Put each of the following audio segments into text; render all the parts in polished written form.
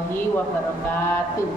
warahmatullahi wabarakatuh.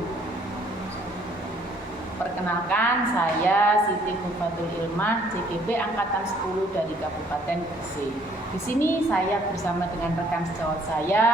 Perkenalkan, saya Siti Hufatul Ilmah, CGP Angkatan 10 dari Kabupaten Gresik. Di sini saya bersama dengan rekan sejawat saya,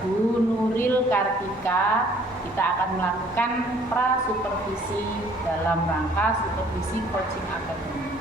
Bu Nuril Kartika. Kita akan melakukan pra-supervisi dalam rangka supervisi coaching academy.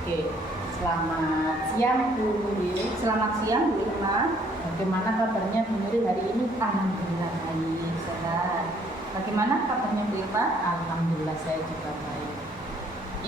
Oke, selamat siang Bu Nuril. Selamat siang Bu Irma. Bagaimana kabarnya Bu Nuril hari ini? Alhamdulillah baik, sehat. Bagaimana kabarnya Bu Irma? Alhamdulillah saya juga baik.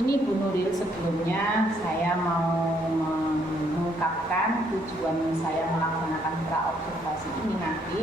Ini Bu Nuril, sebelumnya saya mau mengungkapkan tujuan saya melaksanakan pra-observasi ini nanti,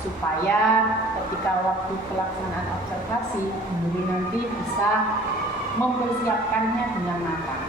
supaya ketika waktu pelaksanaan observasi Bu Nuril nanti bisa mempersiapkannya dengan matang.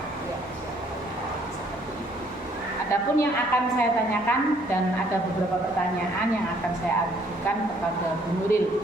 Adapun yang akan saya tanyakan, dan ada beberapa pertanyaan yang akan saya ajukan kepada Bu Nuril.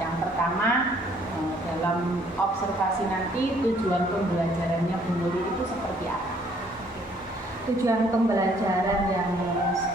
Yang pertama, dalam observasi nanti tujuan pembelajarannya Bu Nuril itu seperti apa? Tujuan pembelajaran yang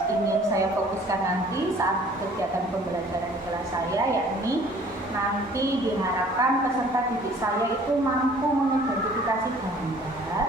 ingin saya fokuskan nanti saat kegiatan pembelajaran di kelas saya, yakni nanti diharapkan peserta didik saya itu mampu mengidentifikasi gambar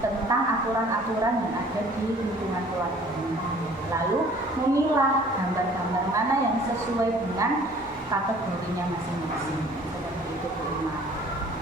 tentang aturan-aturan yang ada di lingkungan keluarganya. Lalu memilah gambar-gambar mana yang sesuai dengan kategorinya masing-masing. Seperti itu Bu Irma.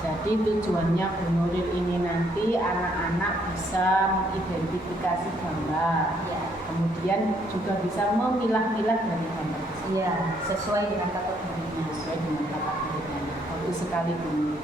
Jadi tujuannya Bu Nuril ini nanti anak-anak bisa mengidentifikasi gambar, Ya. kemudian juga bisa memilah-milah dari gambar. Iya, sesuai dengan kategorinya. Sesuai dengan kategorinya. Bagus sekali Bu Nuril.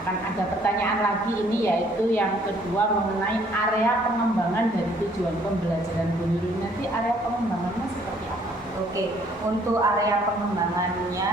Akan ada pertanyaan lagi ini, yaitu yang kedua mengenai area pengembangan dari tujuan pembelajaran Bu Nuril nanti. Area pengembangannya seperti apa? Oke, untuk area pengembangannya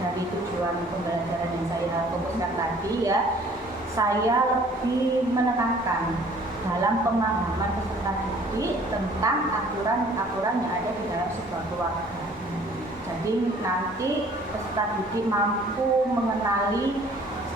dari tujuan pembelajaran yang saya fokuskan tadi ya, saya lebih menekankan dalam pemahaman peserta didik tentang aturan-aturan yang ada di dalam sebuah keluarga. Jadi nanti peserta didik mampu mengenali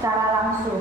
secara langsung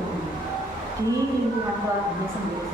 di lingkungan keluarganya sendiri.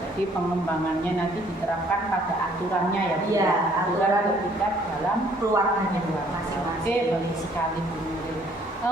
Jadi pengembangannya nanti diterapkan pada aturannya ya Bu? Iya, aturan ketika dalam keluarganya Oke, masing-masing. bagus sekali Bu Nuril.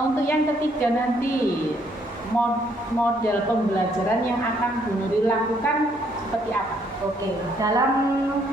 Untuk yang ketiga nanti, model pembelajaran yang akan Bu Nuril lakukan seperti apa? Oke, dalam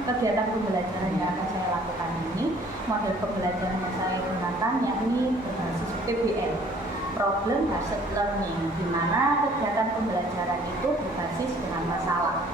kegiatan pembelajaran yang akan saya lakukan ini, model pembelajaran yang saya gunakan yakni berbasis PBL, Problem Based Learning, di mana kegiatan pembelajaran itu berbasis dengan masalah.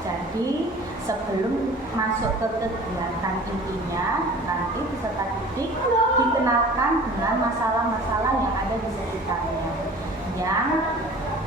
Jadi sebelum masuk ke kegiatan intinya, nanti peserta didik dikenalkan dengan masalah-masalah yang ada di sekitarnya, yang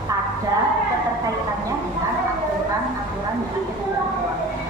ada keterkaitannya dengan aturan-aturan yang ada di dalam keluarga.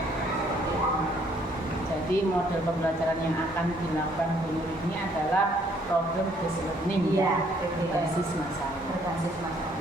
Jadi model pembelajaran yang akan dilakukan Bu Nuril ini adalah problem based learning. Iya, berbasis masalah. Berbasis masalah.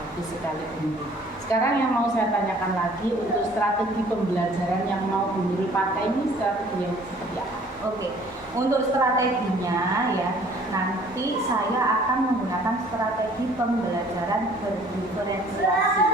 Bagus sekali Bu Nuril. Sekarang yang mau saya tanyakan lagi, untuk strategi pembelajaran yang mau Bu Nuril pakai ini strategi yang seperti apa? Oke, untuk strateginya ya, nanti saya akan menggunakan strategi pembelajaran berdiferensiasi,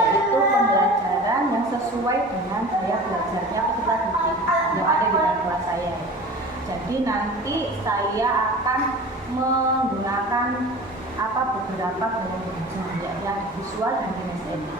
yaitu pembelajaran yang sesuai dengan gaya belajarnya peserta didik yang ada di dalam kelas saya. Jadi nanti saya akan menggunakan beberapa gaya belajar, yaitu visual dan kinestetik.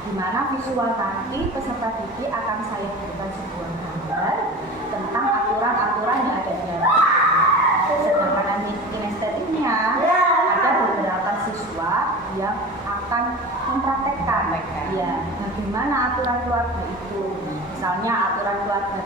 Di mana visual nanti peserta didik akan saya berikan sebuah gambar tentang aturan-aturan yang ada di dalam. Sedangkan kinestetiknya ada beberapa siswa yang akan mempraktekkan ya, bagaimana aturan keluarga itu. Misalnya aturan keluarga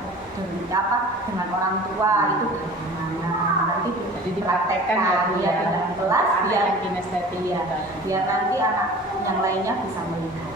dengan orang tua itu bagaimana, nanti Jadi dipraktekkan ya di dalam kelas biar kinestetik ya, biar nanti anak yang lainnya bisa melihat.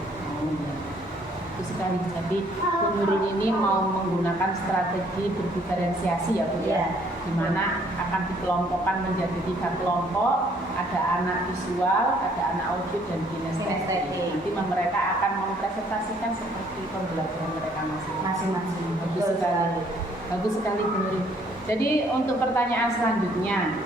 Itu sekali. Jadi Bu Nuril ini mau menggunakan strategi berdiferensiasi ya Bu ya, di mana akan dikelompokkan menjadi 3 kelompok, ada anak visual, ada anak audio dan kinestetik. Nanti mereka akan mempresentasikan seperti pembelajaran mereka masing-masing. Bagus sekali. Bagus sekali Bu Nuril. Jadi untuk pertanyaan selanjutnya,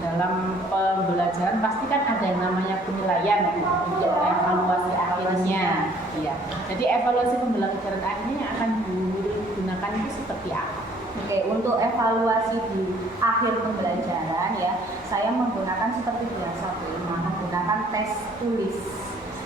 dalam pembelajaran pasti kan ada yang namanya penilaian untuk evaluasi akhirnya. Iya. Jadi evaluasi pembelajaran akhirnya yang akan digunakan itu seperti apa? Oke, untuk evaluasi di akhir pembelajaran ya, saya menggunakan seperti biasa Bu Ima, menggunakan tes tulis.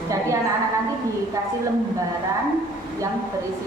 Jadi anak-anak nanti dikasih lembaran yang berisi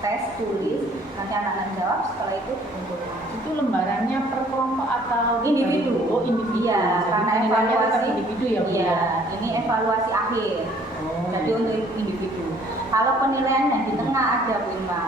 tes tulis, nanti anak-anak jawab, setelah itu kumpulkan. Itu lembarannya per kelompok atau Individu? Oh, individu. Iya, karena Nilainya tetap evaluasi individu ya Bu iya, ya. ini evaluasi akhir. Oh. Jadi untuk individu. Kalau penilaian yang di tengah ada Bu Ima,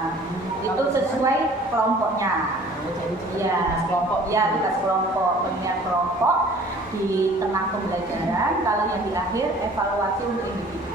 itu sesuai kelompoknya. Oh, jadi Iya, tugas kelompok. ya tugas kelompok, penilaian kelompok di tengah pembelajaran. Kalau yang di akhir evaluasi untuk individu.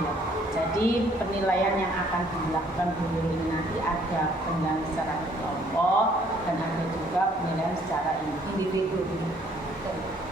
Ya. Jadi penilaian yang akan dilakukan Bu Nuril ini nanti ada penilaian secara kelompok dan ada juga penilaian secara individu.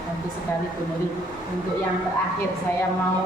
Bagus sekali Bu Nuril. Untuk yang terakhir saya mau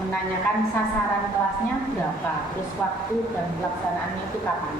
menanyakan sasaran kelasnya berapa, terus waktu dan pelaksanaannya itu kapan?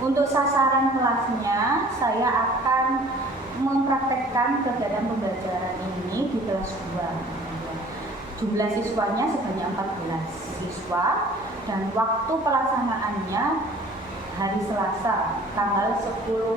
Untuk sasaran kelasnya, saya akan mempraktekkan kegiatan pembelajaran ini di kelas 2. Jumlah siswanya sebanyak 14 siswa dan waktu pelaksanaannya hari Selasa, tanggal 10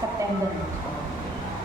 September.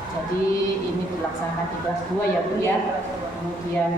Jadi ini dilaksanakan di kelas 2 ya Bu ya. Kelas 2. Kemudian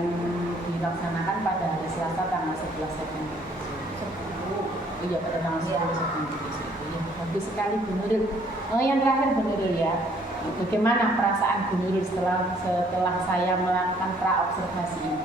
dilaksanakan pada hari Selasa tanggal 11 September. 10. Oh iya, pada tanggal 10 Iya. September. Iya, bagus sekali Bu Nuril. Oh, yang terakhir Bu Nuril ya. Bagaimana perasaan Bu Nuril setelah saya melakukan pra-observasi ini?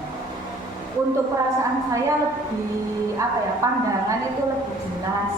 Untuk perasaan saya lebih pandangan itu lebih jelas.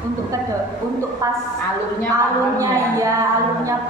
Untuk pas alurnya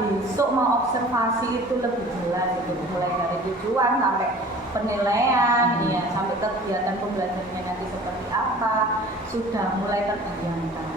besok mau observasi itu lebih jelas itu, mulai dari tujuan sampai penilaian ya, sampai kegiatan pembelajarannya nanti seperti apa sudah mulai terbayangkan.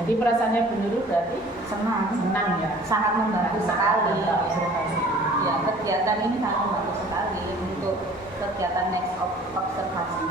Jadi perasaannya Bu Nuril berarti Senang ya, sangat membantu sekali ya. observasi. Ya, kegiatan ini sangat membantu sekali untuk kegiatan next observasi.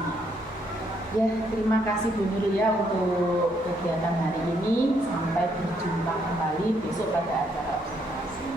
Ya, terima kasih Bu Nuril ya untuk kegiatan hari ini. Sampai berjumpa kembali besok pada acara observasi.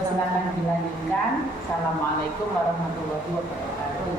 Silakan dilanjutkan. Assalamualaikum warahmatullahi wabarakatuh.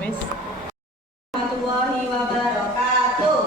Wes. Warahmatullahi wabarakatuh.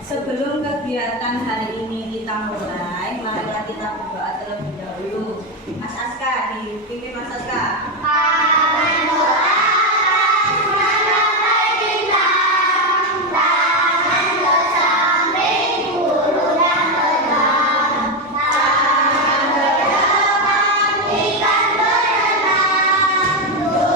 Sebelum kegiatan hari ini kita mulai, marilah kita berdoa terlebih dahulu. Mas Aska, dipimpin Mas Aska.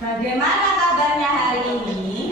Bagaimana kabarnya hari ini?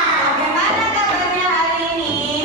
Bagaimana kabarnya hari ini?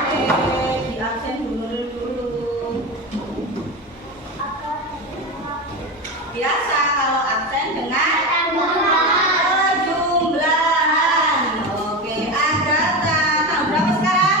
Oke, di absen dulu. Biasa kalau absen dengan jumlahan. Oke, Agatha. Nah, berapa sekarang?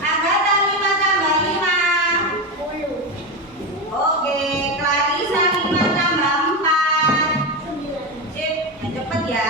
Agatha 5 tambah 5. Oke, Clarissa 5 tambah 4. Sip, yang cepet ya.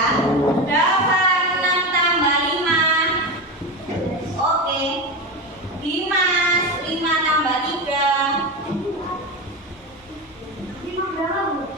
Dava 6 tambah 5. Oke. Dimas 5 tambah 3.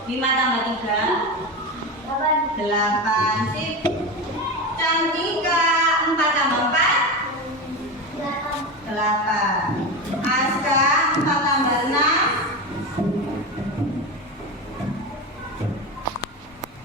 5 tambah 3. 8. Sip. Cantika 4 tambah 4? 8. Aska 4 tambah 6?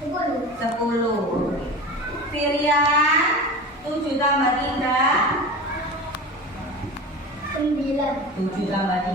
10. Firian 7 tambah 3? 7 tambah 3?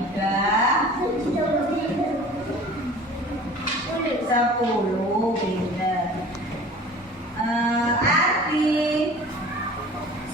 10. Pinter. Arti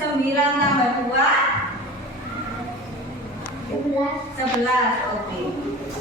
9 tambah 2? 11. Oke.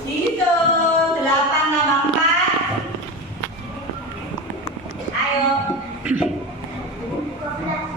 Dihitung 8 tambah 4? Ayo.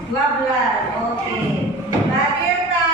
12. Oke. Mbak Tirta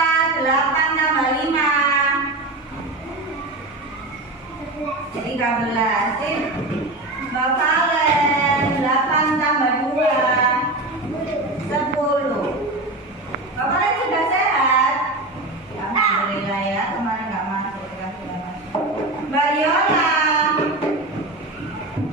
8 tambah 5? 13. Mbak Valen 8 tambah 2? 10. Mbak Valen sudah sehat? Alhamdulillah ya, kemarin nggak masuk. Mbak Yola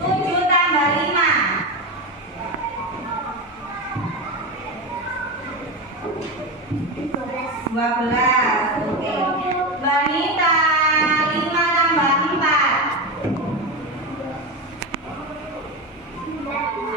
7 tambah 5? 12. Oke. Mbak Nita 5 tambah 4?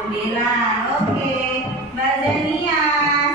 9. Oke. Mbak Zenia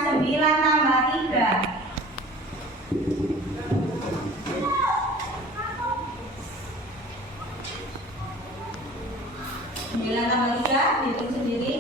9 tambah 3? 9 tambah 3, hitung sendiri.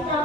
12.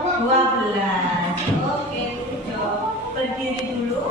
Oke, tujuh. Berdiri dulu.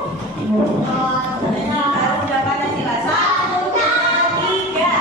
Jadi baru dapat Pancasila. 1, 2, 3.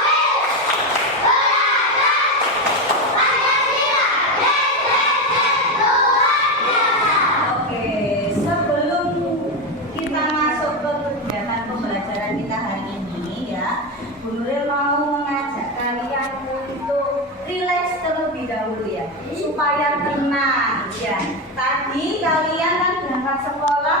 supaya tenang ya. Tadi kalian kan berangkat sekolah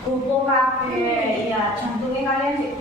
bobo kabeh ya, jantungnya kalian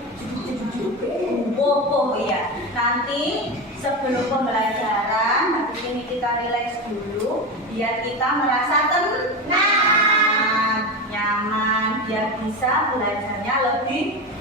bobo ya. Nanti sebelum pembelajaran habis ini kita rileks dulu biar kita merasa tenang, nyaman, biar bisa belajarnya lebih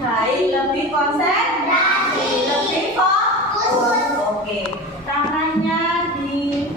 baik, lebih konsentrasi, lebih fokus. Oke, tangannya di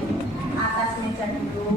atas meja dulu.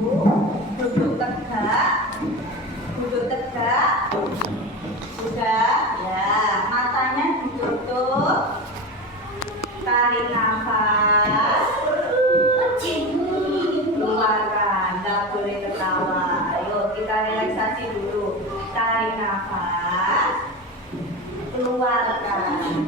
keluarkan.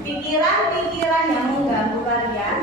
Pikiran-pikiran yang mengganggu kalian,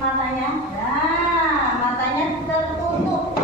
matanya, nah matanya tertutup.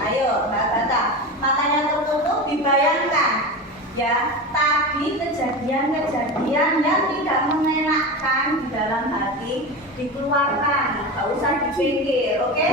Ayo Mbak Bata, matanya tertutup, dibayangkan ya tadi kejadian-kejadian yang tidak mengenakkan di dalam hati dikeluarkan, nggak usah dipikir, oke?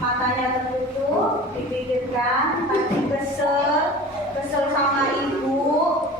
Matanya tertutup, dipikirkan tadi kesel sama ibu,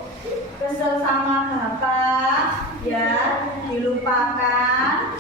kesel sama bapak, ya dilupakan.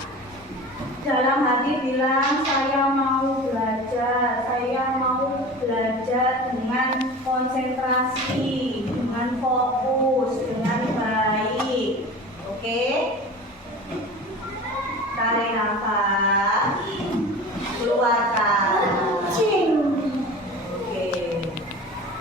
Dalam hati bilang saya mau belajar dengan konsentrasi, dengan fokus, dengan baik. Oke? Tarik nafas, keluarkan. Oke.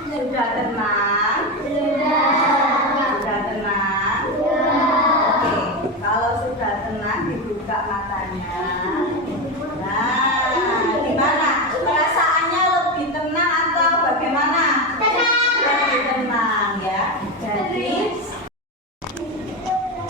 Sudah tenang? Sudah tenang? Oke. Kalau sudah tenang dibuka matanya. Nah, gimana? Perasaannya lebih tenang atau bagaimana? Lebih tenang ya. Jadi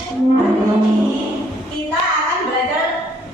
hari ini kita akan belajar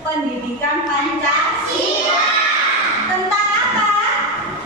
pendidikan Pancasila. Tentang apa?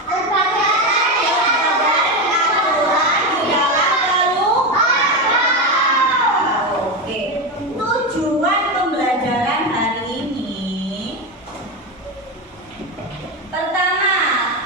Aturan di dalam keluarga. Oke. Tujuan pembelajaran hari ini, pertama,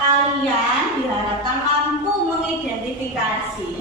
kalian diharapkan mampu mengidentifikasi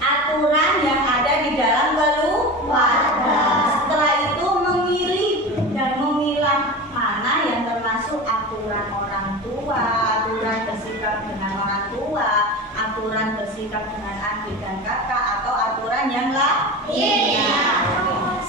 aturan yang ada di dalam keluarga. Setelah itu memilih dan memilah mana yang termasuk aturan orang tua, aturan bersikap dengan orang tua, aturan bersikap dengan adik dan kakak, atau aturan yang lainnya.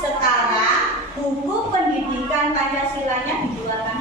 Sekarang buku pendidikan Pancasilanya dikeluarkan.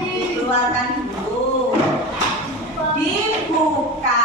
Dikeluarkan dulu. Dibuka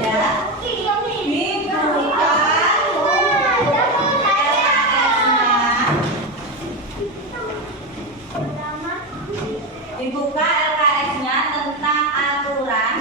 ya. Dibuka dibuka LKS-nya tentang aturan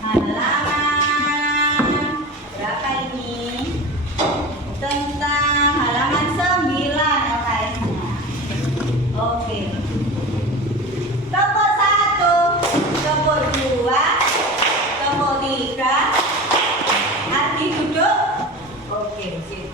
halaman berapa ini? Tentang halaman 9 LKS-nya. Oke. Tepuk 1, tepuk 2, tepuk 3. Hati duduk. Oke, sip.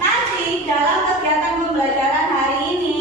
Nanti dalam kegiatan pembelajaran hari ini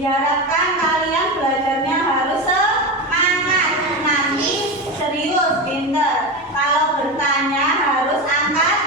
diharapkan kalian belajarnya harus semangat, nanti serius, pinter. Kalau bertanya harus angkat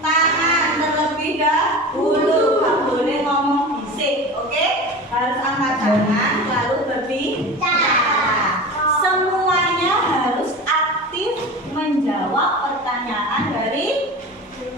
tangan terlebih dahulu, nggak boleh ngomong bisik, oke? Harus angkat tangan lalu berbicara. Semuanya harus aktif menjawab pertanyaan dari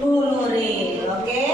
Bu Nuril, oke?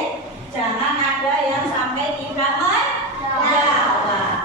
Jangan ada yang sampai tidak menjawab.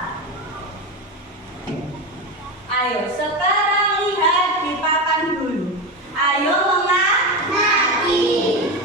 Ayo sekarang lihat di papan dulu. Ayo mengamati.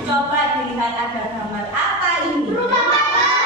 Coba dilihat ada gambar apa ini? Rumah kotor.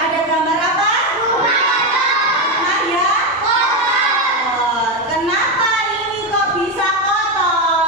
Ada gambar apa? Rumah kotor. Ya? Kotor. Kenapa ini kok bisa kotor?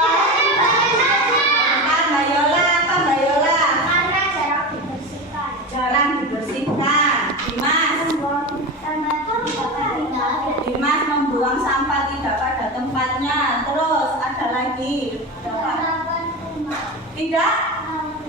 Mbak Yola, apa Mbak Yola? Karena jarang dibersihkan. Jarang dibersihkan. Dimas membuang sampah tidak pada tempatnya. Terus ada lagi.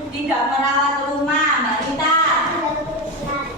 Tidak merawat rumah, Mbak Rita.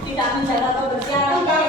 Tidak menjaga kebersihan. Oke.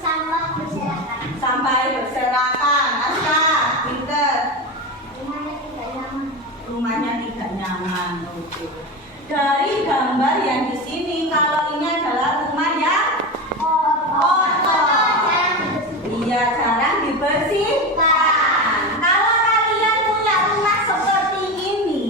Sampah berserakan. Sampai berserakan. Aska, pinter. Rumahnya tidak nyaman. Oke. Dari gambar yang di sini, kalau ini adalah rumah yang kotor. Iya, jarang dibersihkan. Kalau kalian punya rumah seperti ini,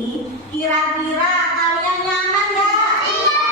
kira-kira kalian nyaman nggak? Iya.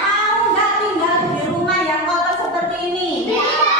Mau nggak tinggal di rumah yang kotor seperti ini? Iya.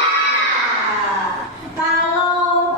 Kalau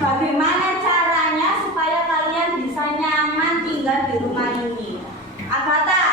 bagaimana caranya supaya kalian bisa nyaman tinggal di rumah ini? Agatha,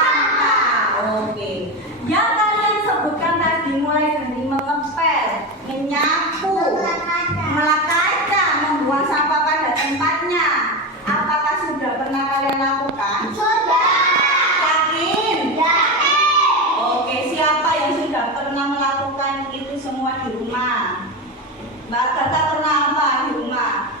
Mbak Agatha pernah apa di rumah?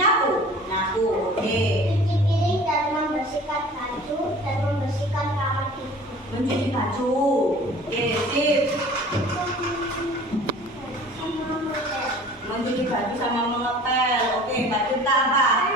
Nyapu. Nyapu. Oke. Cuci piring dan membersihkan baju dan membersihkan kamar tidur. Mencuci baju. Oke, sip. Mencuci baju sama mengepel. Oke, Mbak Duta apa?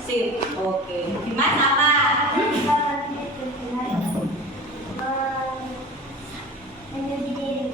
Sip. Oke. Dimas apa?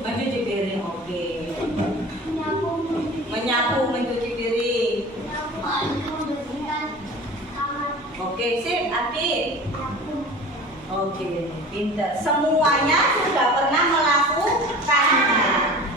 Mencuci piring. Oke. Menyapu, mencuci piring. Oke, sip. Adik. Oke, pintar. Semuanya sudah pernah melakukannya.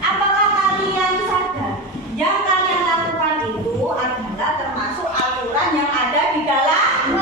Apakah kalian sadar? Yang kalian lakukan itu adalah termasuk aturan yang ada di dalam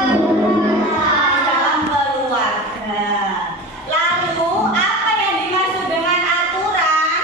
keluarga. Lalu, apa yang dimaksud dengan aturan?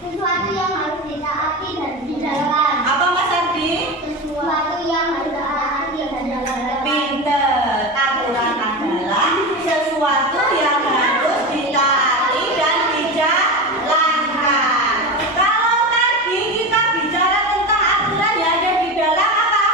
Sesuatu yang harus ditaati dan dijalankan. Apa Mas Ardi? Sesuatu yang harus ditaati dan dijalankan. Pinter. Aturan adalah sesuatu yang harus ditaati dan dijalankan. Kalau tadi kita bicara tentang aturan yang ada di dalam apa?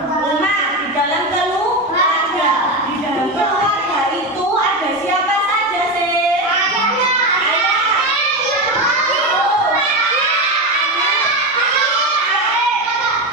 Rumah, di dalam keluarga. Di dalam keluarga itu ada siapa saja sih?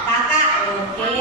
Kakak, oke.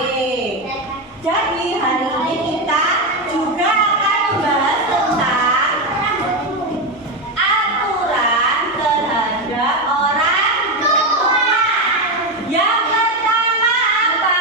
Jadi hari ini kita juga akan membahas tentang aturan terhadap orang tua. Yang pertama apa?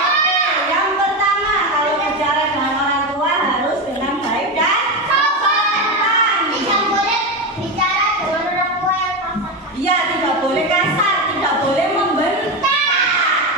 Oke, yang pertama kalau bicara dengan orang tua harus dengan baik dan sopan. Tidak boleh bicara dengan orang tua yang kasar. Iya, tidak boleh kasar, tidak boleh membentak.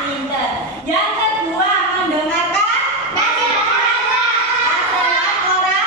Pinter. Yang kedua, mendengarkan nasihat orang tua.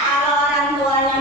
Kalau orang tuanya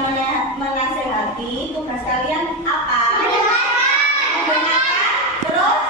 menasehati, tugas kalian apa? Mendengarkan, terus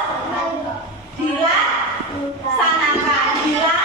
dilaksanakan. Iya.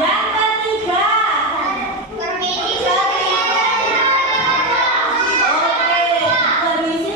Yang ketiga, permisi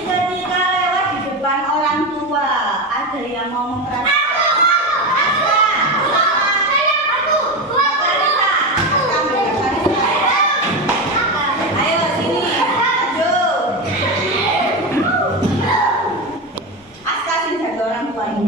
ketika lewat di depan orang tua. Ada yang mau memperhatikan? Ayo sini, maju. Aska sini jaga orang tua ini.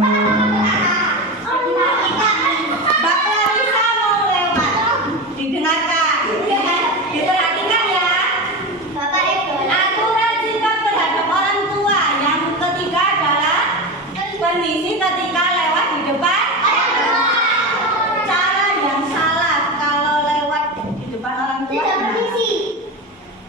Mbak Clarissa mau lewat. Didengarkan. Diperhatikan ya. Aturan sikap terhadap orang tua. Yang ketiga adalah permisi ketika lewat di depan. Cara yang salah kalau lewat di depan orang tua.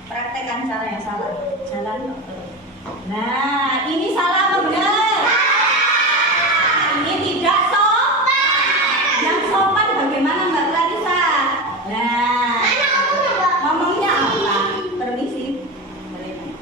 Praktekkan cara yang salah. Jalan yuk. Nah, ini salah apa benar? Ini tidak sopan. Yang sopan bagaimana Mbak Clarissa? Nah, ngomongnya apa? Permisi. Permisi.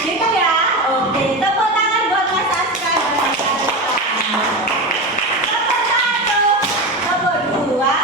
Gitu ya. Oke, tepuk tangan buat Mas Aska. Tepuk satu, tepuk dua.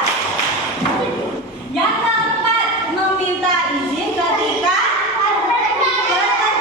Yang keempat, meminta izin ketika berpergian.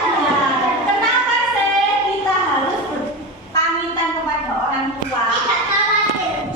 Kenapa sih kita harus pamitan kepada orang tua?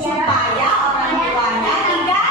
Supaya orang tuanya tidak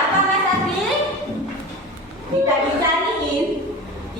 apa Mas Adi? Tidak dicariin.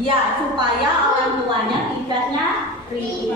Iya, supaya orang tuanya tidak nyari.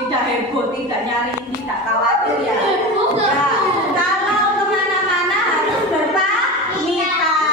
Tidak heboh, tidak nyari, tidak khawatir ya. Nah, kalau kemana-mana harus berpamitan.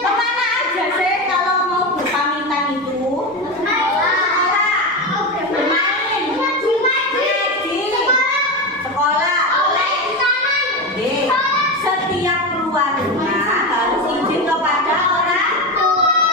Kemana aja sih kalau mau berpamitan itu? Bermain, ngaji, sekolah. Oke, setiap keluar rumah harus izin kepada orang tua.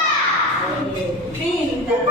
Pinter.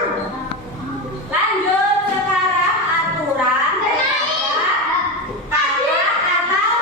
Lanjut sekarang aturan kakak atau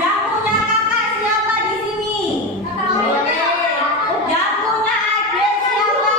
yang punya kakak siapa di sini? Yang punya adik siapa?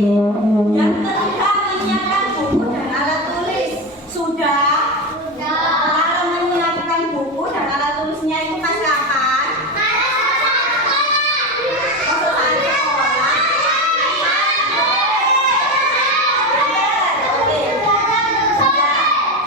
Yang ketiga, menyiapkan buku dan alat tulis. Sudah? Kalau menyiapkan buku dan alat tulisnya itu pas kapan? Waktu saat sekolah. Oke.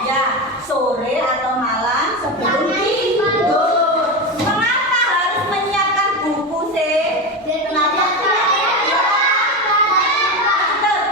Ya, sore atau malam sebelum tidur. Mengapa harus menyiapkan buku sih? Kenapa?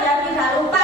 Biar tidak lupa.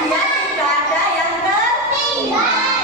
Biar tidak ada yang ketinggalan.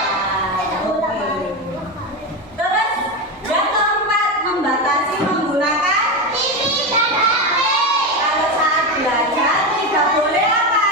Oke. Terus yang keempat, membatasi menggunakan kalau saat belajar tidak boleh apa?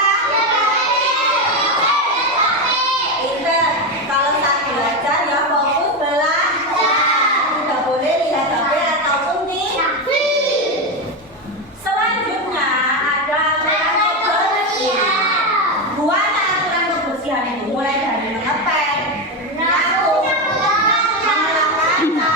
Pinter. Kalau saat belajar ya fokus belajar. Tidak boleh lihat HP ataupun TV. Selanjutnya ada aturan kebersihan. Buat aturan kebersihan itu mulai dari mengepel, menyapu, mengelap kaca,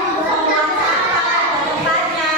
membuang sampah pada tempatnya,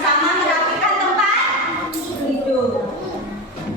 sama merapikan tempat tidur.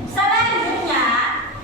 Selanjutnya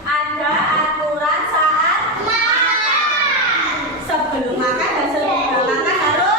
ada aturan saat makan. Sebelum makan dan sesudah makan harus.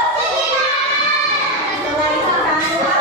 Setelah itu jangan lupa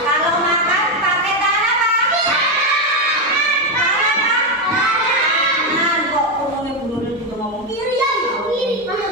kalau makan pakai tangan apa? Tangan kok bunune juga ngomong kiri ya?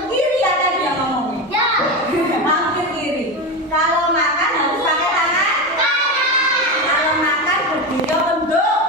Kiri ada dia ngomongnya. Hampir kiri. Kalau makan harus pakai tangan. Kalau makan berdiri benduk.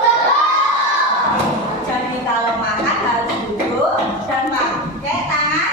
Jadi kalau makan harus duduk dan pakai tangan.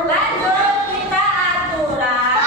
Lanjut kita aturan.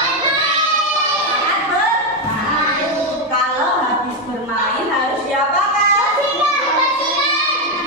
Kalau habis bermain harus diapakan?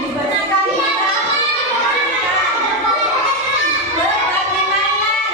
Dibersihkan tidak? Berbagi mainan.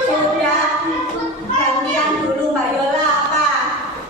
Sudah gantian dulu Mbak Yola apa?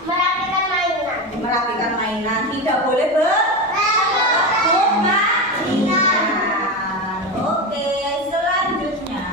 Merapikan mainan. Tidak boleh berebut mainan. Oke, selanjutnya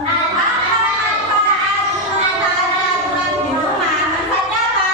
apa manfaat mengetahui aturan di rumah? Manfaatnya apa?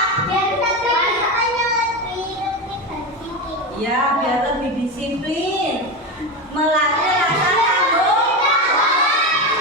Ya, biar lebih disiplin, melatih rasa tanggung jawab.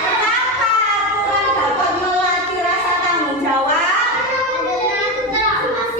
Kenapa aturan dapat melatih rasa tanggung jawab?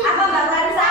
Apa Mbak Clarissa?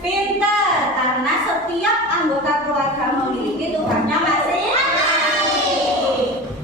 Pinter, karena setiap anggota keluarga memiliki tugasnya masing-masing.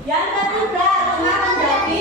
Yang ketiga, rumah menjadi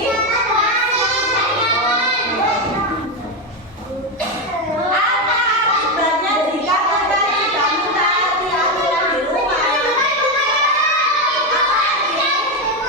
apa akibatnya jika kita tidak mentaati aturan di rumah?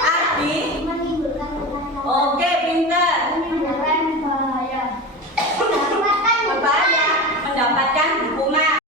Ardi? Oke, pinter. Berbahaya, mendapatkan hukuman.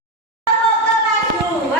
Tepuk kelas 2.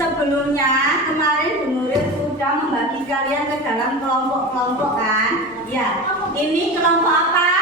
Sebelumnya kemarin Bu Nuril sudah membagi kalian ke dalam kelompok-kelompok kan? Ya. Ini kelompok apa?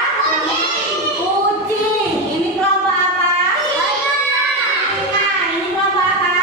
Kucing. Ini kelompok apa? Singa. Ini kelompok apa?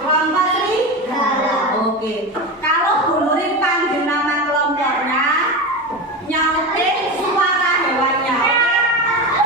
Kelompok serigala. Oke. Kalau Bu Nuril panggil nama kelompoknya, nyautin suara hewannya. Oke?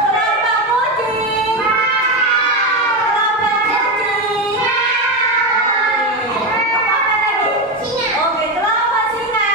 Kelompok kucing. Kelompok kucing. Oke. Kelompok apa lagi? Oke, kelompok singa.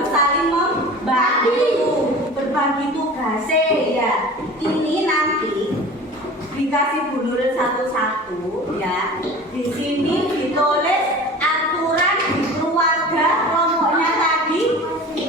harus saling berbagi tugas ya. Ini nanti dikasih Bu Nuril satu-satu ya. Di sini ditulis aturan di keluarga kelompoknya tadi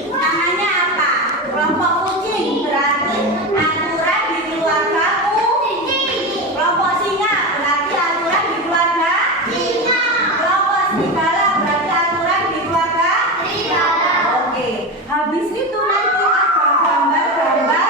namanya apa? Kelompok kucing berarti aturan di keluarga kucing. Kelompok singa berarti aturan di keluarga singa. Kelompok serigala berarti aturan di keluarga serigala. Oke, habis itu nanti ada gambar-gambar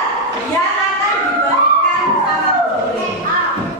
yang akan diberikan sama Bu Nuril.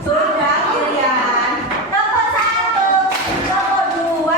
Sudah pilihan kelompok 1, kelompok 2,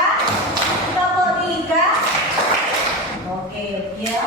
kelompok 3. Oke, ya.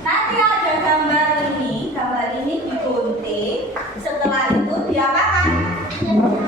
Nanti ada gambar ini digunting. Setelah itu diapakan?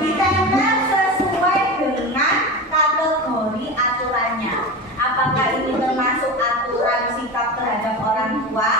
Ditempel sesuai dengan kategori aturannya. Apakah ini termasuk aturan sikap terhadap orang tua,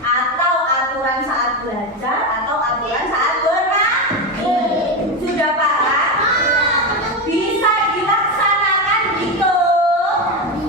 atau aturan saat belajar, atau aturan saat bermain? Sudah paham? Bisa dilaksanakan gitu?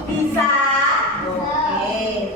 Bisa? Oke.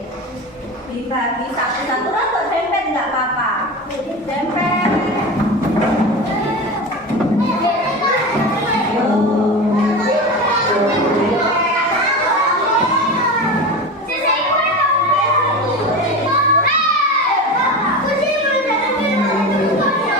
Dibagi satu-satu atau tempel nggak apa-apa? Tempel.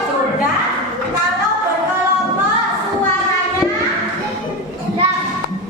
Sudah. Kalau berkelompok suaranya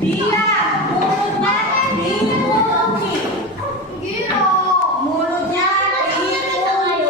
diam, mulutnya dikunci. Mulutnya dikunci.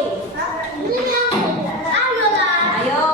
Ayo.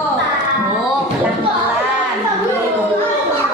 Oh, pelan-pelan.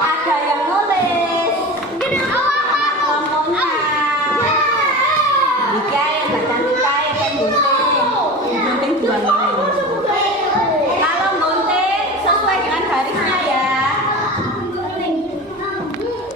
Ada yang nulis kelompoknya. Dikain, bacaan dikain, kan gunting dua nulis. Kalau gunting sesuai dengan garisnya ya.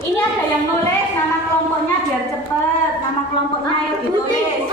Ini ada yang nulis nama kelompoknya biar cepet. Nama kelompoknya ayo ditulis.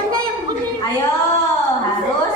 Ayo, harus.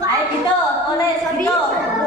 Ayo gitu, tulis gitu.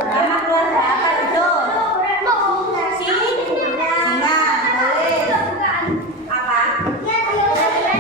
Nama keluarga apa gitu? Singa, tulis. Apa? Dia bagi dua.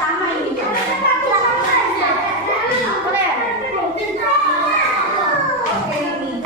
Sama ini. Oke ini.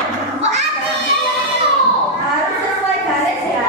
Harus sesuai garis ya.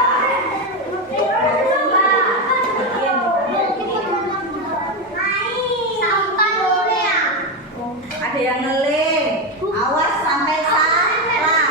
Ada yang ngeling. Awas sampai salah.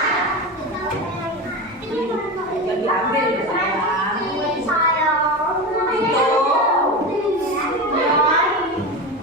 Yang diambil ya sayang. Itu.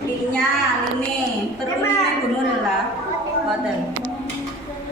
Linknya, ini. Terus ini Bu Nuril lah. Boten.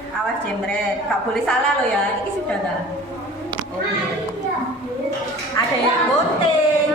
Awas jembret. Gak boleh salah lo ya. Ini sudah dah. Oke. Ada yang gunting.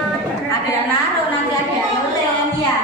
Ada yang naruh. Nanti ada yang ngeling ya.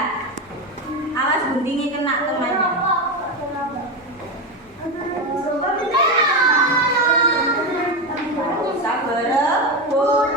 Awas guntingnya kena temannya. Bisa berebut.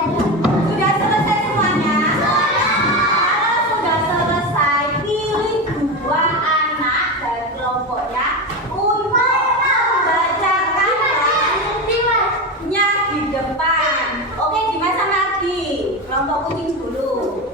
Sudah selesai semuanya? Kalau sudah selesai, pilih 2 anak dari kelompoknya untuk membacakan lainnya di depan. Oke, Dimas sama Adi, kelompok kucing dulu.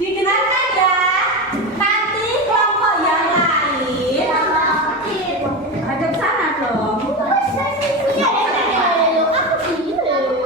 Didengarkan ya. Nanti kelompok yang lain hadap sana dong.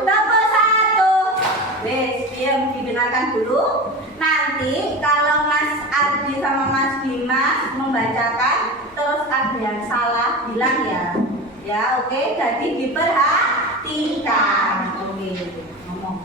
Nomor 1. Wes, diam, didengarkan dulu. Nanti kalau Mas Adi sama Mas Dimas membacakan, terus ada yang salah bilang ya. Ya, oke. Jadi diperhatikan. Oke, ngomong.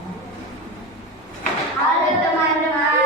Halo teman-teman,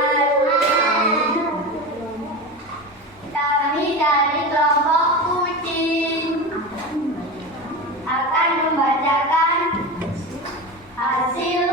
kami dari kelompok kucing akan membacakan hasil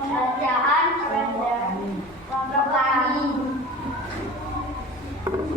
pembacaan kelompok kami.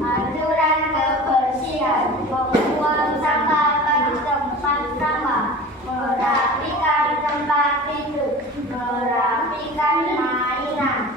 Aturan kebersihan, membuang sampah pada tempat sama, merapikan tempat tidur, merapikan mainan.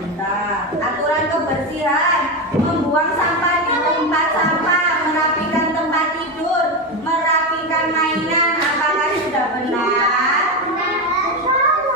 Aturan kebersihan, membuang sampah di tempat sampah, merapikan tempat tidur, merapikan mainan. Apakah sudah benar?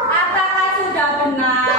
Apakah sudah benar?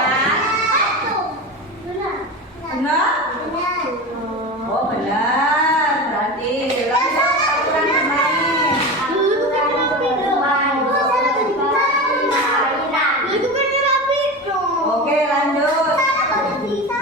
Benar? Oh benar. Berarti lanjut aturan bermain. Oke lanjut. Kita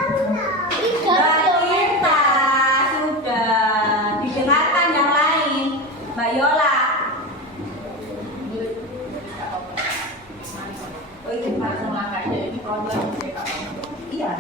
sudah didengarkan yang lain. Mbak Yola. Oh itu Langsung langkahnya ini problem iya.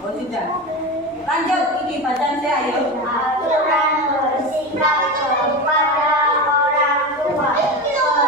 Oh sudah. Lanjut ini bacaan saya ayo. Aturan bersikap kepada orang tua,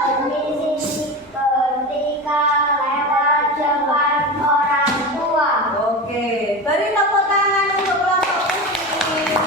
permisi ketika lewat depan orang tua. Oke, beri tepuk tangan untuk kelompok kucing.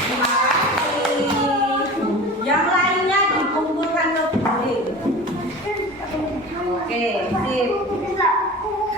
Terima kasih. Yang lainnya dikumpulkan ke bawah. Oke, sip.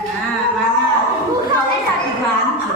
Nah, mana? Kau bisa dibantu.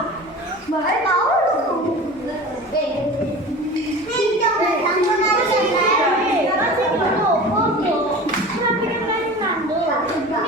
Bapak tahu?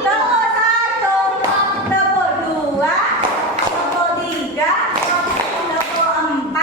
Tepuk 1, tepuk 2, tepuk 3, tepuk 4,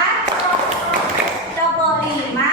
tepuk 5.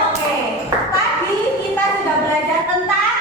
Oke, tadi kita sudah belajar tentang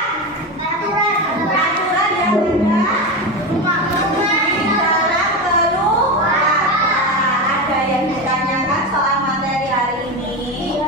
aturan yang ada di dalam keluarga. Ada yang ditanyakan soal materi hari ini?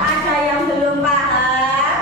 Ada yang belum paham?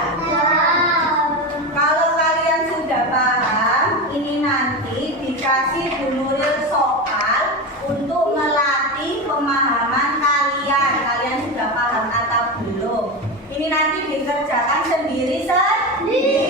Kalau kalian sudah paham, ini nanti dikasih Bu Nuril soal untuk melatih pemahaman kalian. Kalian sudah paham atau belum? Ini nanti dikerjakan sendiri-sendiri.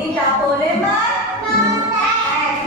Tidak boleh mengetes.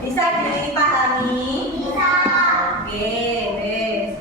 Bisa dipahami? Oke, wes.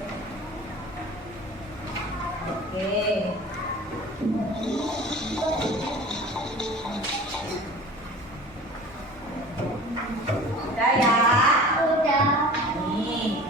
Oke. Udah ya? Nih.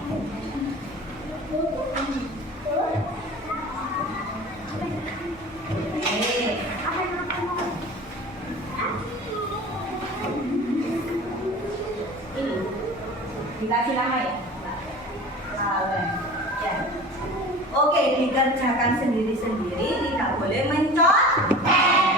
Nih. Ini. Dikasih nama ya? Ya. Oke, dikerjakan sendiri-sendiri, tidak boleh mencontek.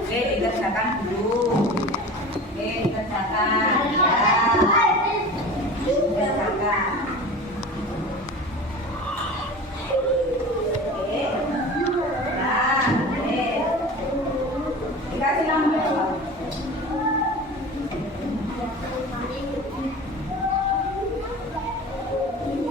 Oke, dikerjakan dulu. Oke, dikerjakan. Ya. Dikerjakan. Oke. Nah, oke. Dikasih nama apa?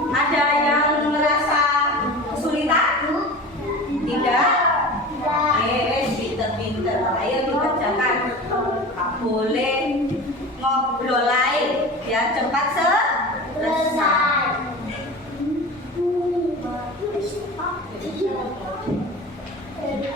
Ada yang merasa kesulitan? Tidak? Pinter-pinter. Ayo dikerjakan. Tak boleh ngobrol lain. Ya, cepat selesai.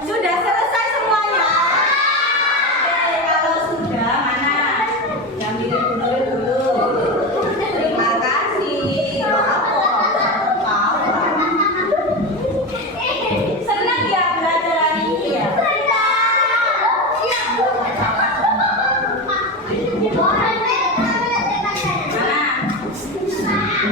Sudah selesai semuanya?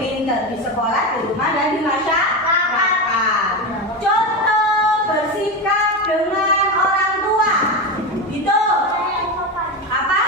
pinter di sekolah, di rumah, dan di masyarakat. Contoh bersikap dengan orang tua. Gitu. Apa?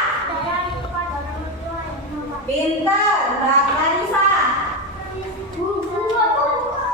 Pinter, Mbak Larissa.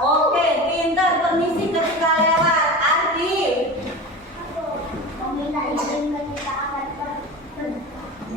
Oke, pinter permisi ketika lewat. Ardi. Meminta izin ketika akan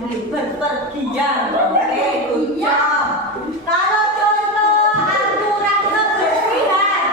Berpergian. Oke, good job. Kalau contoh aturan kebersihan.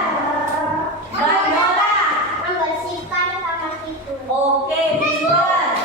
Mbak Yola. membersihkan kamar tidur. Oke, pinter.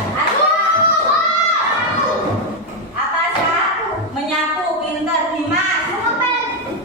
Apa sih? Menyapu, pinter. Dimas.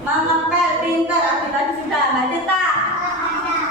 Mengepel, pinter. Aku tadi sudah. Mbak Dita.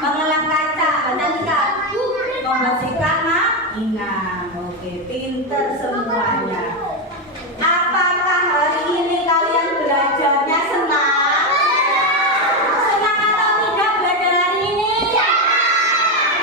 Mengelap kaca. Mbak Cantika. Membersihkan mainan. Oke, pinter semuanya. Apakah hari ini kalian belajarnya senang? Senang atau tidak belajar hari ini?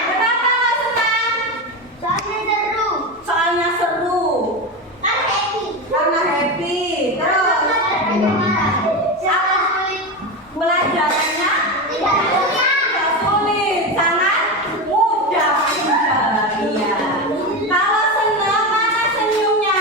Kenapa nggak senang? Soalnya seru. Soalnya seru. Kan happy. Karena happy. Terus pelajarannya Tidak punya. tidak sulit, sangat mudah. Iya. Kalau senang mana senyumnya?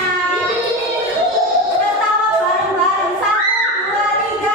Ketawa bareng-bareng. 1, 2, 3.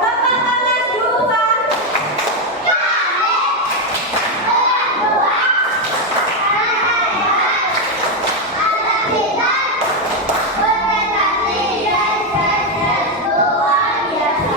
Kepala kelas 2.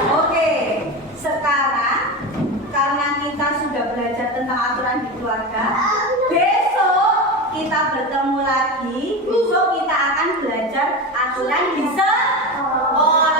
Oke, sekarang karena kita sudah belajar tentang aturan di keluarga, besok kita bertemu lagi. Besok kita akan belajar aturan di sekolah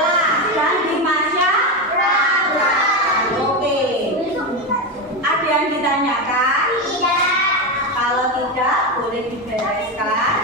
dan di masyarakat. Oke, ada yang ditanyakan? Kalau tidak, boleh dibereskan.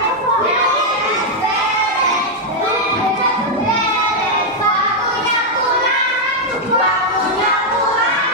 Waktunya pulang.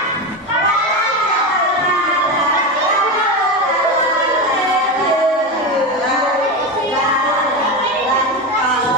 Kalau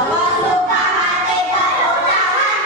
kau suka hati tepuk tangan.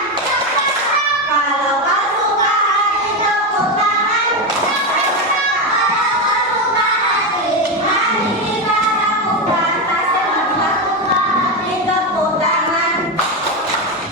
Kalau kau suka hati tepuk tangan. Kalau kau suka hati, mari kita lakukan. Kita suka hati tepuk tangan.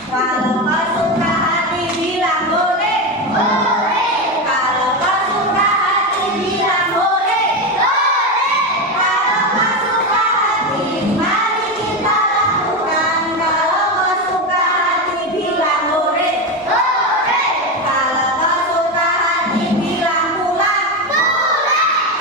Kalau kau suka hati bilang boleh. Kalau kau suka hati bilang boleh. Kalau kau suka hati, mari kita lakukan. Kalau kau suka hati bilang boleh. Kalau kau suka hati bilang pulang.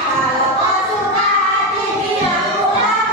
Kalau kau suka hati bilang pulang.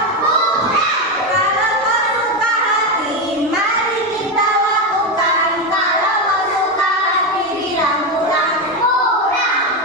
Kalau kau suka hati, mari kita lakukan. Kalau kau suka hati bilang pulang.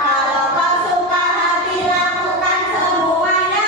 Kalau kau suka hati lakukan semuanya.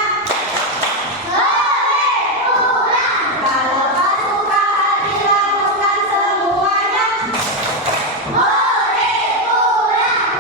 Kalau kau suka hati lakukan semuanya.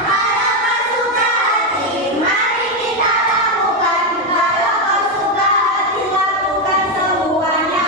Kalau kau suka hati, mari kita lakukan. Kalau kau suka hati lakukan semuanya.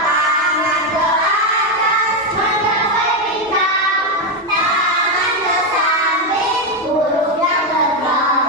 Tangan ke atas, Mencapai bintang, tangan ke samping, burungnya terbang.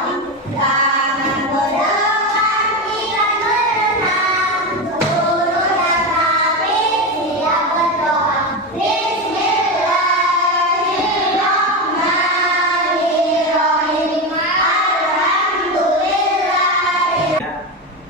tangan ke depan. Ikan berenang, burungnya rapi, siap berdoa. Bismillahirrahmanirrahim. Alhamdulillah.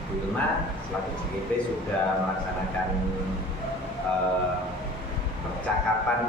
Bu Ilma selaku CGP sudah melaksanakan percakapan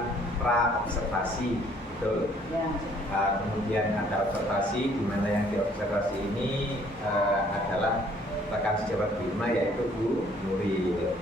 pra-observasi, betul? Ya. Kemudian ada observasi, di mana yang diobservasi ini adalah rekan sejawat Bu Ilma, yaitu Bu Nuril.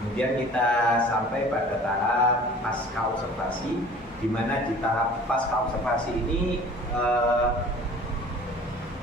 Kemudian kita sampai pada tahap pasca observasi, di mana di tahap pasca observasi ini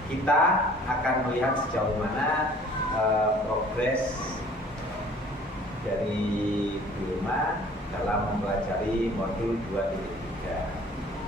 kita akan melihat sejauh mana progres dari Bu Ilma dalam mempelajari modul 2.3.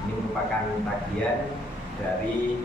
Ini merupakan bagian dari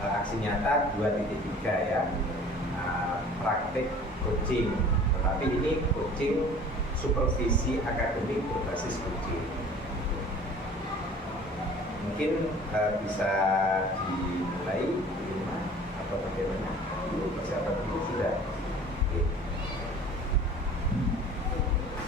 aksi nyata 2.3 ya, praktik coaching, tetapi ini coaching supervisi akademik berbasis coaching. Mungkin bisa dimulai di rumah atau bagaimana? Persiapan dulu sudah. Oke.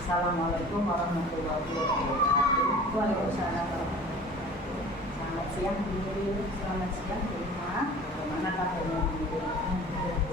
Assalamualaikum warahmatullahi wabarakatuh. Waalaikumsalam warahmatullahi wabarakatuh. Selamat siang Bu Nuril. Selamat siang Bu Irma. Bagaimana kabarnya Bu Nuril?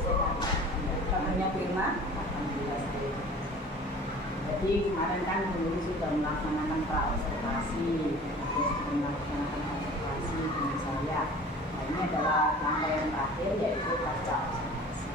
Sehat. Kabarnya Bu Irma? Alhamdulillah saya. Jadi kemarin kan Bu Nuril sudah melaksanakan praobservasi, sudah melaksanakan observasi dengan saya. Nah, ini adalah rangkaian terakhir yaitu pasca observasi.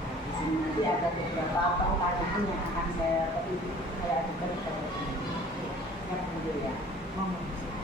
Nah, di sini nanti ada beberapa pertanyaan yang akan saya ajukan kepada Bu Nuril. Ya Bu Nuril ya.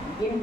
Mungkin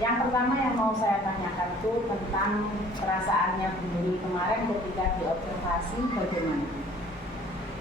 yang pertama yang mau saya tanyakan itu tentang perasaannya Bu Nuril kemarin ketika diobservasi bagaimana?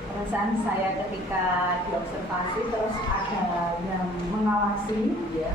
Perasaan saya ketika diobservasi terus ada yang mengawasi, ya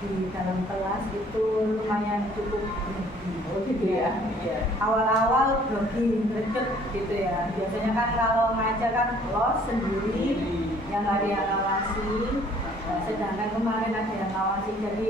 di dalam kelas itu lumayan cukup grogi. Oh gitu ya? Iya. Awal-awal grogi, greget gitu ya. Biasanya kan kalau ngajar kan los sendiri, yang nggak ada yang ngawasi. Sedangkan kemarin ada yang ngawasi, jadi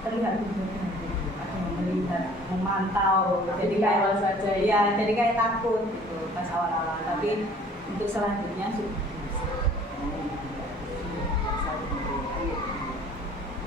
terlihat ada yang melihat, memantau. Jadi kayak awal saja ya, jadi kayak takut gitu pas awal-awal. Tapi untuk selanjutnya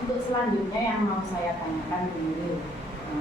Untuk selanjutnya yang mau saya tanyakan dulu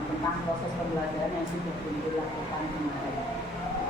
tentang proses pembelajaran yang sudah Bunda lakukan kemarin.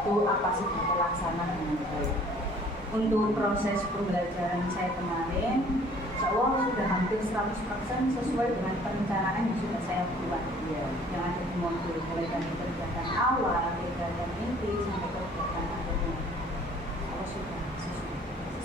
Itu apa sudah terlaksana dengan baik? untuk proses pembelajaran saya kemarin, insya Allah sudah hampir 100% sesuai dengan perencanaan yang sudah saya buat. Yang ada di modul, mulai dari kegiatan awal, kegiatan inti, sampai kegiatan akhirnya. Allah sudah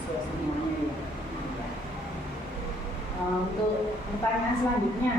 Sesuai semuanya ya. Untuk pertanyaan selanjutnya,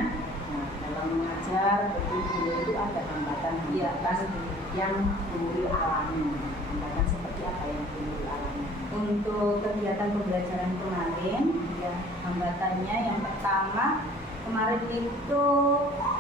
nah, dalam mengajar guru itu ada hambatan-hambatan yang guru alami. Hambatan seperti apa yang guru alami? Untuk kegiatan pembelajaran kemarin, ya hambatannya yang pertama kemarin itu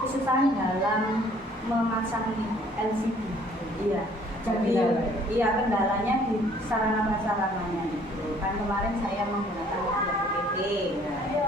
kesusahan dalam memasang LCD. Iya. Jadi kendalanya di sarana prasarananya itu. Kan kemarin saya menggunakan media PPT,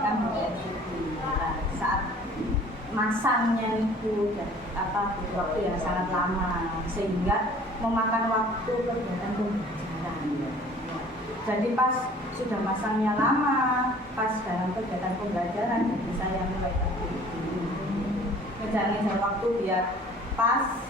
kan LCD. Nah, saat masangnya itu butuh waktu yang sangat lama sehingga memakan waktu kegiatan pembelajaran. Jadi pas sudah masangnya lama, pas dalam kegiatan pembelajaran, jadi saya mulai ngejar waktu biar pas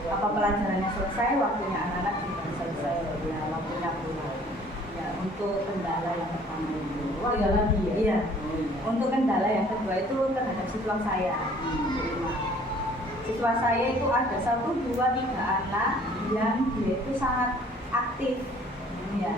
pelajarannya selesai, waktunya anak-anak juga selesai, ya waktunya pulang. Ya untuk kendala yang pertama itu. Iya. Untuk kendala yang kedua itu terhadap siswa saya. Siswa saya itu ada 1, 2, 3 anak yang dia itu sangat aktif. Ya.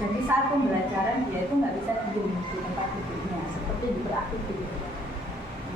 Jadi saat pembelajaran dia itu nggak bisa diem di tempat duduknya, seperti diperaktif.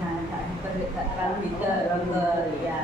Nah, nggak terlalu diteler, ya.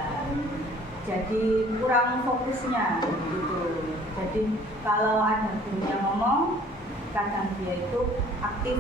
Jadi kurang fokusnya gitu. Jadi kalau ada gurunya ngomong, kadang dia itu aktif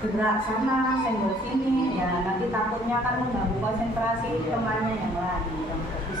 gerak sana, senggol sini, ya nanti takutnya akan mengganggu konsentrasi temannya yang lain. Yang fokus.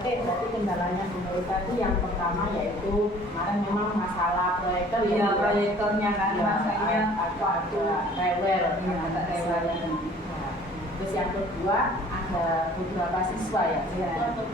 Oke, berarti kendalanya menurut tadi yang pertama yaitu kemarin memang masalah proyektor. Iya, proyektornya kan rasanya ada rewel, ada rewel. Terus yang kedua ada beberapa siswa ya, atau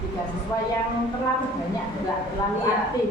tiga siswa yang terlalu banyak gerak, terlalu aktif,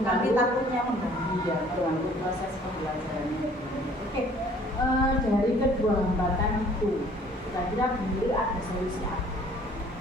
nanti takutnya mengganggu. Iya, mengganggu proses pembelajarannya. Oke, dari kedua hambatan itu, kira-kira beliau ada solusi apa?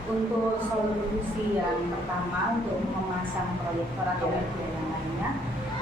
Untuk solusi yang pertama untuk memasang proyektor atau media yang lainnya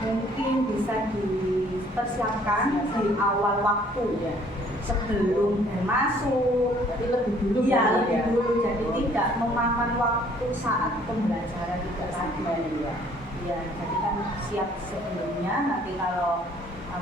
mungkin bisa dipersiapkan di awal waktu ya, sebelum masuk. Jadi lebih dulu. Iya, lebih dulu. Jadi tidak memakan waktu saat pembelajaran juga sampai ya. Iya, jadi kan siap sebelumnya, nanti kalau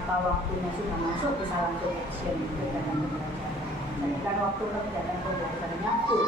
waktunya sudah masuk bisa langsung action kegiatan pembelajaran. Jadi kan waktu kegiatan pembelajarannya full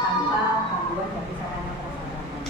tanpa gangguan dari sarana prasarana.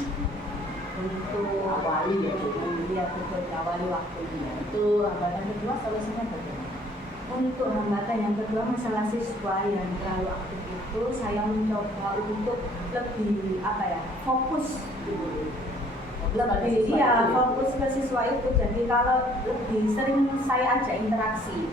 Untuk awali ya, betul, awali waktunya. Itu hambatan kedua solusinya bagaimana? Untuk hambatan yang kedua masalah siswa yang terlalu aktif itu, saya mencoba untuk lebih fokus gitu. Lebih fokus ke siswa itu. Jadi kalau lebih sering saya ajak interaksi.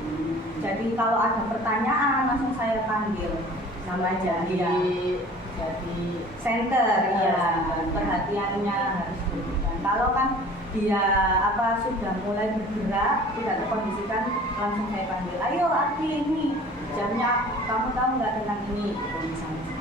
Jadi kalau ada pertanyaan langsung saya panggil nama jadi center ya, perhatiannya harus diberikan. Kalau kan dia sudah mulai bergerak, tidak terkondisikan, langsung saya panggil, ayo Adi ini jamnya, kamu tahu nggak tentang ini, misalnya.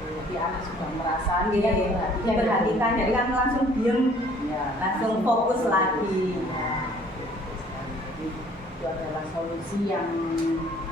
Jadi anak sudah merasa diperhatikan, jadi kan langsung diem, langsung fokus lagi. Itu adalah solusi yang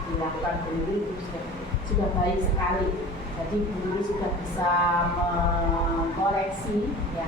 dilakukan Bu Nuril, itu sudah baik sekali. Jadi Bu Nuril sudah bisa mengkoreksi ya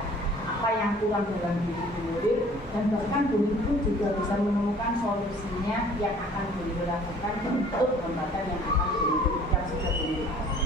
apa yang kurang dalam diri Bu Nuril, dan bahkan Bu Nuril juga bisa menemukan solusinya yang akan Bu Nuril lakukan untuk hambatan yang akan Bu Nuril yang sudah Bu Nuril lakukan.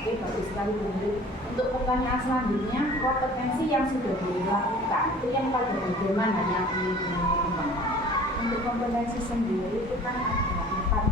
Oke, bagus sekali Bu Nuril. Untuk pertanyaan selanjutnya, kompetensi yang sudah Bu Nuril lakukan itu yang pada bagaimana yang ingin Bu Nuril kembangkan? Untuk kompetensi sendiri itu kan ada 4.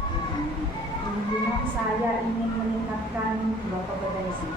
Kemudian saya ingin meningkatkan 2 kompetensi,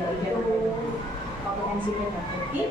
yaitu kompetensi pedagogik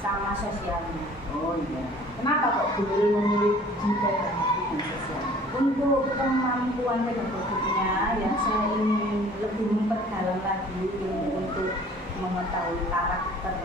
sama sosialnya. Oh iya. Kenapa kok Bu Nuril memilih di pedagogik dan sosial? Untuk kemampuan pedagogiknya ya saya ingin lebih memperdalam lagi untuk mengetahui karakter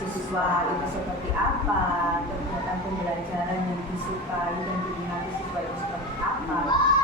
siswa itu seperti apa, kegiatan pembelajaran yang disukai dan diminati siswa itu seperti apa,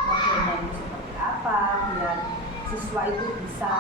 modelnya itu seperti apa, biar siswa itu bisa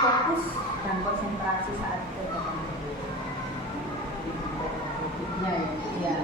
fokus dan konsentrasi saat kegiatan pedagogiknya ya,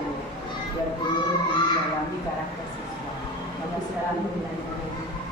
biar Bu Nuril mendalami karakter siswa. Bagus sekali pembelajaran.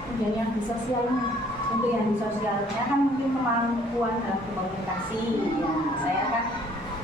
Kemudian yang di sosialnya, untuk yang di sosialnya kan mungkin kemampuan dalam berkomunikasi ya. Saya kan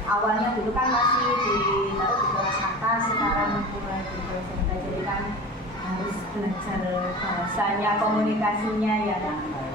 awalnya dulu kan masih di kelas atas, sekarang mulai di kelas SMP, jadi kan harus belajar bahasanya, komunikasinya ya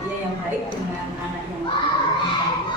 yang baik dengan anak yang baik.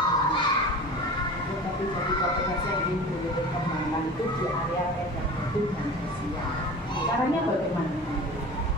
tapi dari kompetensi yang ingin Bu Nuril kembangkan itu di area pedagogik dan sosial. Caranya bagaimana?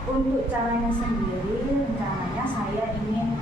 Untuk caranya sendiri, rencananya saya ingin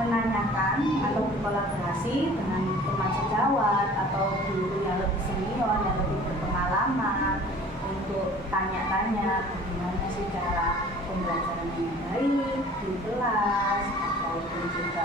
menanyakan atau berkolaborasi dengan teman sejawat atau guru yang lebih senior, yang lebih berpengalaman, untuk tanya-tanya bagaimana sih cara pembelajaran yang baik di kelas, ataupun juga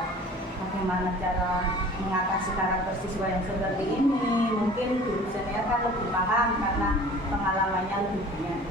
bagaimana cara mengatasi karakter siswa yang seperti ini. Mungkin guru senior kan lebih paham karena pengalamannya lebih banyak.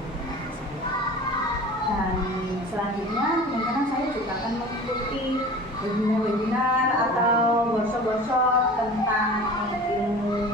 Dan selanjutnya kemungkinan saya juga akan mengikuti webinar atau workshop tentang ilmu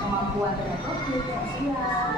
kemampuan pedagogik sosial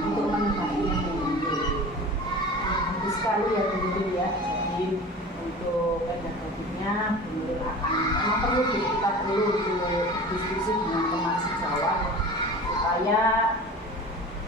untuk mengembangkan Bagus sekali ya Bu Nuril ya. Jadi untuk pedagogiknya Bu Nuril memang kita perlu diskusi dengan teman sejawat supaya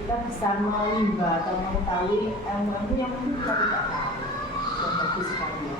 kita bisa menimba atau mengetahui ilmu-ilmu yang mungkin kita tidak tahu. Bagus sekali ya.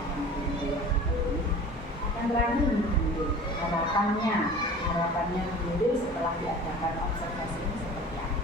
Yang terakhir Bu Nuril, harapannya Bu Nuril setelah diadakan observasi ini seperti apa?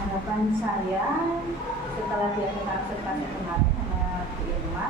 Harapan saya setelah diadakan observasi kemarin sama Bu Irma,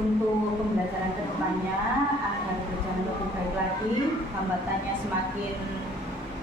untuk pembelajaran kedepannya agar berjalan lebih baik lagi, hambatannya semakin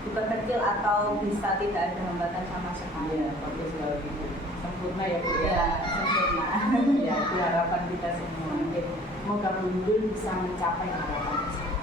diperkecil atau bisa tidak ada hambatan sama sekali. Ya, bagus kalau gitu. Sempurna ya Bu ya. Ya, sempurna. Ya, itu harapan kita semua. Semoga Bu Nuril bisa mencapai harapan tersebut.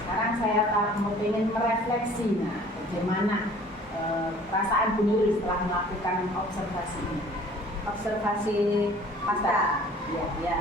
Sekarang saya mau ingin merefleksi, bagaimana perasaan Bu Nuril setelah melakukan observasi ini. Observasi pasca. Ya.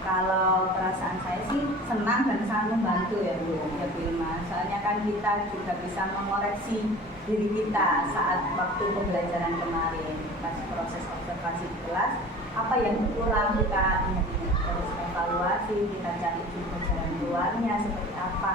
Kalau perasaan saya sih senang dan sangat membantu ya Bu Irma. Soalnya kan kita juga bisa mengoreksi diri kita saat waktu pembelajaran kemarin, pas proses observasi di kelas, apa yang kurang kita ingat-ingat, terus evaluasi, kita cari juga jalan keluarnya seperti apa.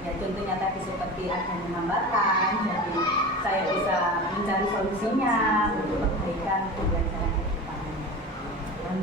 Ya contohnya tadi seperti adanya hambatan, jadi saya bisa mencari solusinya untuk perbaikan pembelajaran ke depan.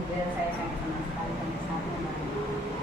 Dan saya sangat senang sekali dan sangat membantu.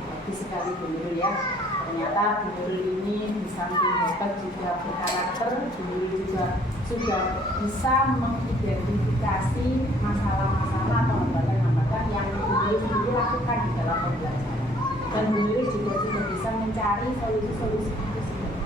Bagus sekali Bu Nuril ya. Ternyata Bu Nuril ini di samping hebat juga berkarakter, Bu Nuril juga sudah bisa mengidentifikasi masalah-masalah atau hambatan-hambatan yang guru sendiri lakukan di dalam pembelajaran, dan guru juga sudah bisa mencari solusi-solusi itu sendiri.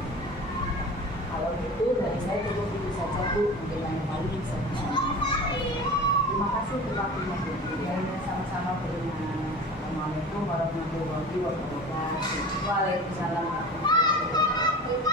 Kalau gitu dari saya cukup itu saja Bu, mungkin lain kali bisa bersama. Terima kasih untuk waktunya Bu. Dan sama-sama berima. Assalamualaikum warahmatullahi wabarakatuh. Waalaikumsalam warahmatullahi wabarakatuh.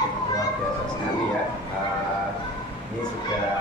Luar biasa sekali ya. Ini sudah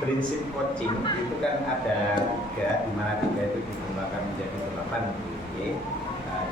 prinsip coaching itu kan ada 3, di mana 3 itu dikembangkan menjadi 8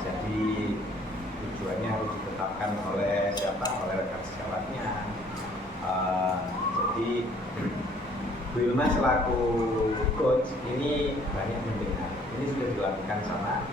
jadi tujuannya harus ditetapkan oleh siapa? Oleh rekan sejawatnya. Jadi Bu Ilma selaku coach ini banyak mendengar. Ini sudah dilakukan sama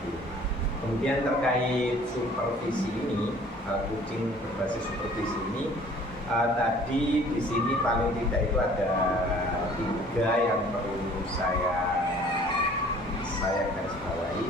Bu Ilma. Kemudian terkait supervisi ini, coaching berbasis supervisi ini, tadi di sini paling tidak itu ada 3 yang perlu saya garis bawahi.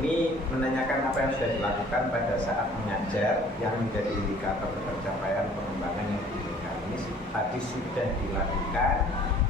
Ini menanyakan apa yang sudah dilakukan pada saat mengajar yang menjadi indikator pencapaian pengembangan yang diinginkan. Ini tadi sudah dilakukan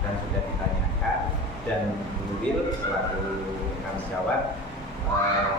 dan sudah ditanyakan, dan Bu Wil selaku rekan sejawat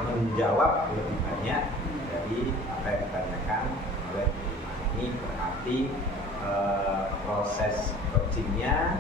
menjawab lebih banyak dari apa yang ditanyakan oleh Bu Ilma. Ini berarti proses coachingnya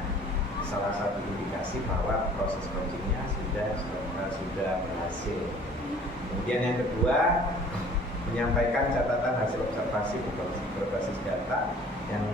salah satu indikasi bahwa proses coachingnya sudah berhasil. Kemudian yang kedua, menyampaikan catatan hasil observasi berbasis data yang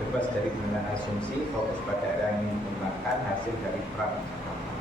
bebas dari penggunaan asumsi, fokus pada area yang ingin dikembangkan, hasil dari percakapan.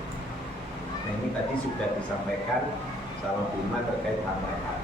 Nah, ini tadi sudah disampaikan sama Bu Ilma terkait hambatan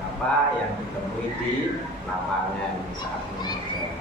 apa yang ditemui di lapangan saat mengajar.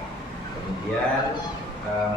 Kemudian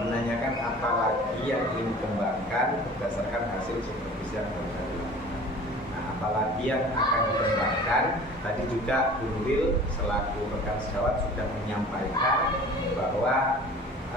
menanyakan apa lagi yang ingin dikembangkan berdasarkan hasil supervisi yang baru dilakukan. Nah, apalagi yang akan dikembangkan, tadi juga Bu Nuril selaku rekan sejawat sudah menyampaikan bahwa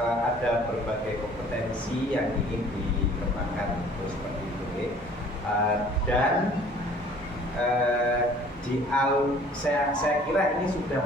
ada berbagai kompetensi yang ingin dikembangkan seperti itu. Dan saya kira ini sudah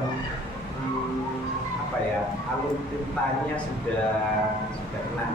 alur tintanya sudah kena.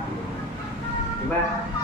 Cuma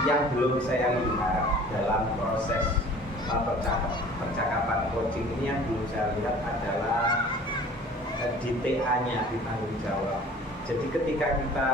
yang belum saya lihat dalam proses percakapan coaching ini, yang belum saya lihat adalah di TA-nya, di tanggung jawab. Jadi ketika kita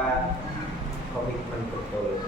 komitmen betul,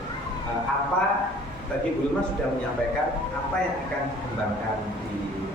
apa tadi Bu Ilma sudah menyampaikan apa yang akan dikembangkan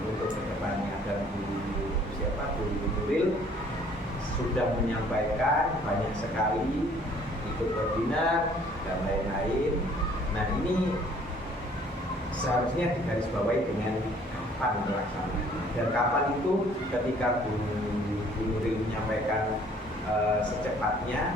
untuk kedepannya, dan Bu Nuril sudah menyampaikan banyak sekali ikut webinar dan lain-lain. Nah, ini seharusnya digarisbawahi dengan kapan pelaksanaan, dan kapan itu ketika Bu Nuril menyampaikan secepatnya,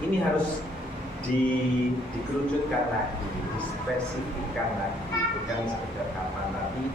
ini harus dikerucutkan lagi, dispesifikkan lagi, bukan sekedar kapan, tapi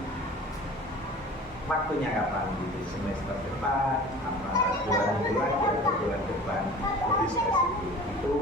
waktunya kapan, gitu, semester depan, apa bulan lagi atau bulan depan, lebih spesifik. Itu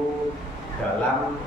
dalam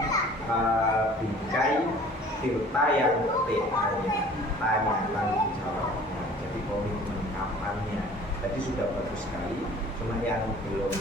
bingkai tirta yang TA-nya, tanya tanggung jawabnya. Jadi komitmen kapannya tadi sudah bagus sekali, cuma yang belum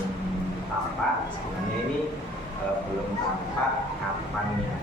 tampak sebenarnya ini belum tampak kapannya,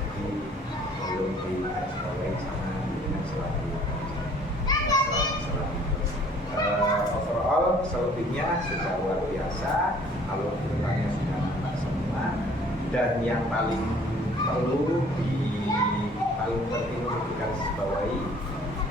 jadi belum digarisbawahi sama dengan overall selebihnya sudah luar biasa, alur ceritanya sudah nampak semua, dan yang paling penting untuk digarisbawahi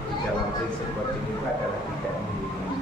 di dalam prinsip coaching itu adalah tidak membuli.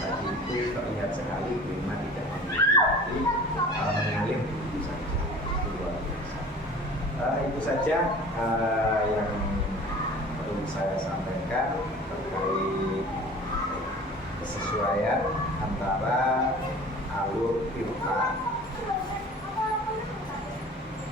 Tadi itu terlihat sekali Bu Ilma tidak membuli, mengalir itu saja, itu luar biasa. Itu saja yang perlu saya sampaikan terkait kesesuaian antara alur tirta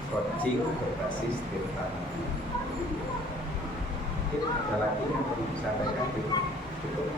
coaching berbasis tirta. Mungkin ada lagi yang perlu disampaikan, cukup.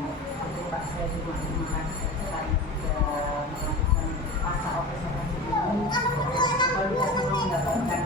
Pak, saya juga terima kasih karena sudah melakukan masa observasi ini. Kalau kita semua mendapatkan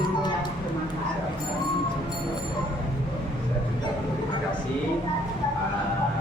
ilmu yang bermanfaat. Saya juga terima kasih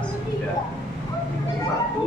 sudah diberi waktu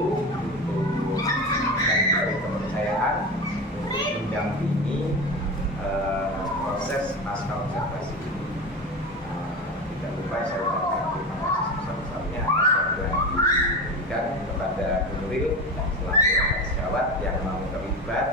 informasi ini. Tidak lupa saya ucapkan terima kasih sebesar-besarnya atas waktu yang diberikan kepada Bu Nuril selaku rekan sejawat yang mau terlibat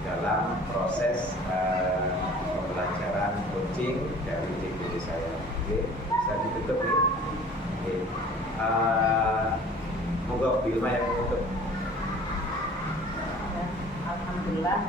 dalam proses pembelajaran coaching dari DPD saya. Oke, bisa ditutup nih. Oke. Moga Bilma yang menutup. Alhamdulillah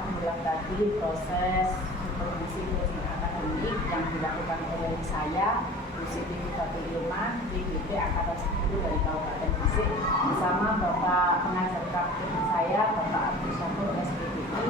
tadi proses supervisi coaching akademik yang dilakukan oleh saya, Bu Siti Fatul Ilman, DPD Angkatan 10 dari Kabupaten Gresik, bersama Bapak pengajar praktik saya, Bapak Abdul Syakur SPDI.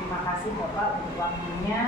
Terima kasih Bapak untuk waktunya.